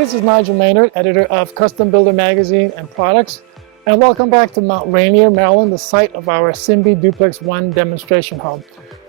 this is Nigel Maynard, editor of Custom Builder Magazine and Products, and welcome back to Mt Rainier, Maryland, the site of our SYMBI Duplex 1 demonstration home.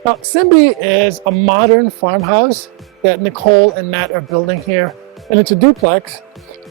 Now, SYMBI is a modern farmhouse that Nicole and Matt are building here, and it's a duplex.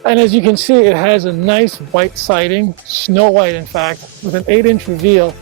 And as you can see, it has a nice white siding, snow white in fact, with an 8-inch reveal.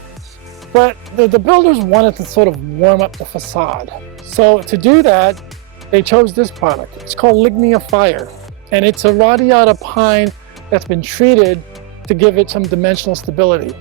But the builders wanted to sort of warm up the facade. So to do that, they chose this product. It's called Lignia Fire, and it's a radiata pine that's been treated to give it some dimensional stability.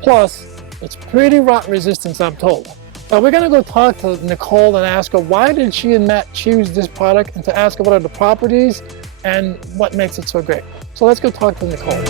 Plus, it's pretty rot resistant, I'm told. Now we're gonna go talk to Nicole and ask her why did she and Matt choose this product, and to ask her what are the properties and what makes it so great. So let's go talk to Nicole.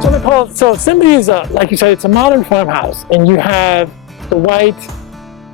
So Nicole, so SYMBI is like you said, it's a modern farmhouse, and you have the white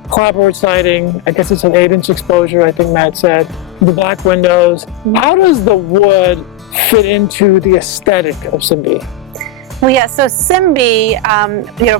clapboard siding, I guess it's an 8-inch exposure, I think Matt said, the black windows. How does the wood fit into the aesthetic of SYMBI? Well, yeah, so SYMBI,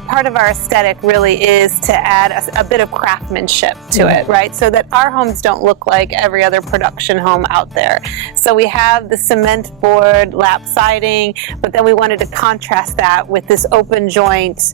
part of our aesthetic really is to add a bit of craftsmanship to it, right? So that our homes don't look like every other production home out there. So we have the cement board, lap siding, but then we wanted to contrast that with this open joint,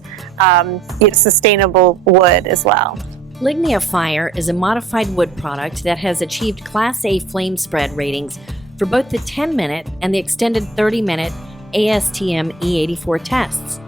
sustainable wood as well. Lignia Fire is a modified wood product that has achieved Class A flame spread ratings for both the 10-minute and the extended 30-minute ASTM E84 tests.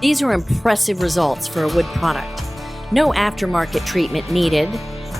These are impressive results for a wood product. No aftermarket treatment needed,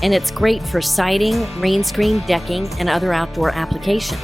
and it's great for siding, rainscreen, decking, and other outdoor applications.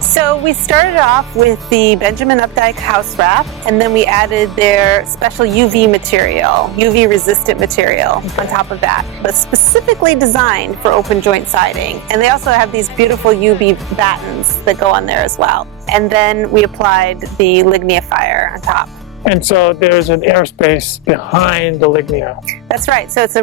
So we started off with the Benjamin Updike house wrap, and then we added their special UV material, UV resistant material on top of that, but specifically designed for open joint siding. And they also have these beautiful UV battens that go on there as well. And then we applied the Lignia Fire on top. And so there's an airspace behind the Lignia. That's right. So it's a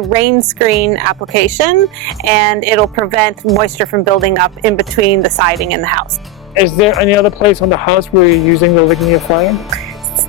Rainscreen application, and it'll prevent moisture from building up in between the siding and the house. Is there any other place on the house where you're using the Lignia Fire?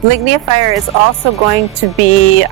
Lignia Fire is also going to be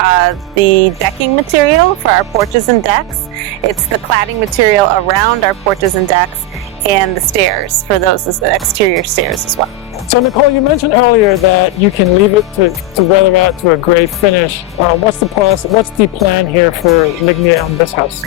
the decking material for our porches and decks. It's the cladding material around our porches and decks, and the stairs for those as the exterior stairs as well. So Nicole, you mentioned earlier that you can leave it to weather out to a gray finish. What's the process? What's the plan here for Lignia on this house?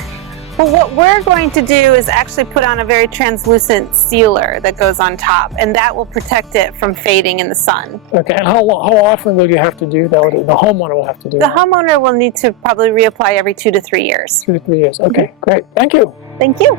Well, what we're going to do is actually put on a very translucent sealer that goes on top, and that will protect it from fading in the sun. Okay, and how often will you have to do that? The homeowner will have to do that? The homeowner will need to probably reapply every 2 to 3 years. 2 to 3 years. Okay, great. Thank you. Thank you.